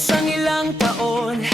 Lumipas ang ilang taon,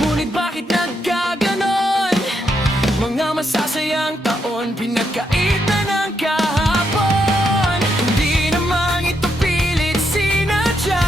ngunit bakit nagkaganon? Mga masasayang taon, pinagkaitan ng kahapon. Hindi naman ito pilit sinadya,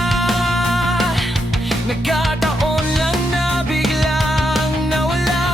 nagkataon lang na biglang nawala.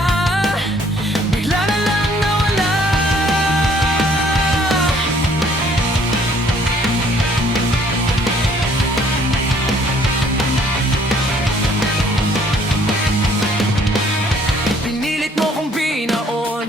Bigla na lang nawala. Pinilit mo kong binaon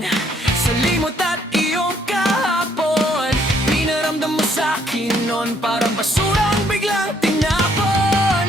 sa limot at iyong kahapon. Pinaramdam mo sa'kin nun parang basura ang biglang tinapon.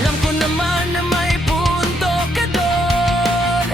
Alam ko naman na may punto ka doon,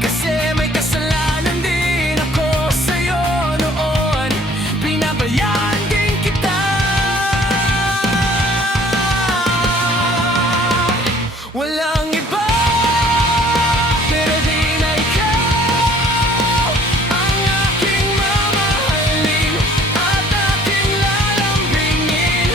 kasi may kasalanan din ako sa'yo noon. Pinabayaan din kita. Walang iba, pero di na ikaw ang aking mamahalin at aking lalambingin.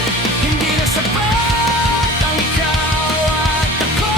Hindi na sapat ang ikaw at ako.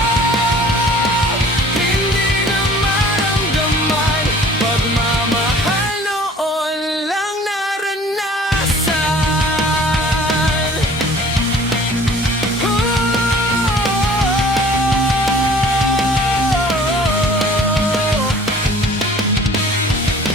Hindi na maramdaman pagmamahal noon lang naranasan.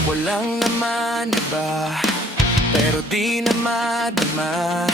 Walang naman iba, pero di na madama.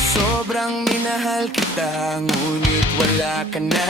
Sobrang minahal kita, ngunit wala ka na.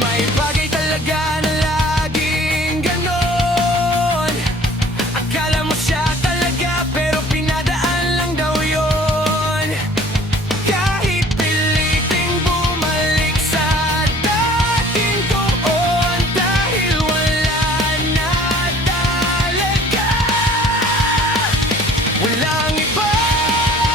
May bagay talaga na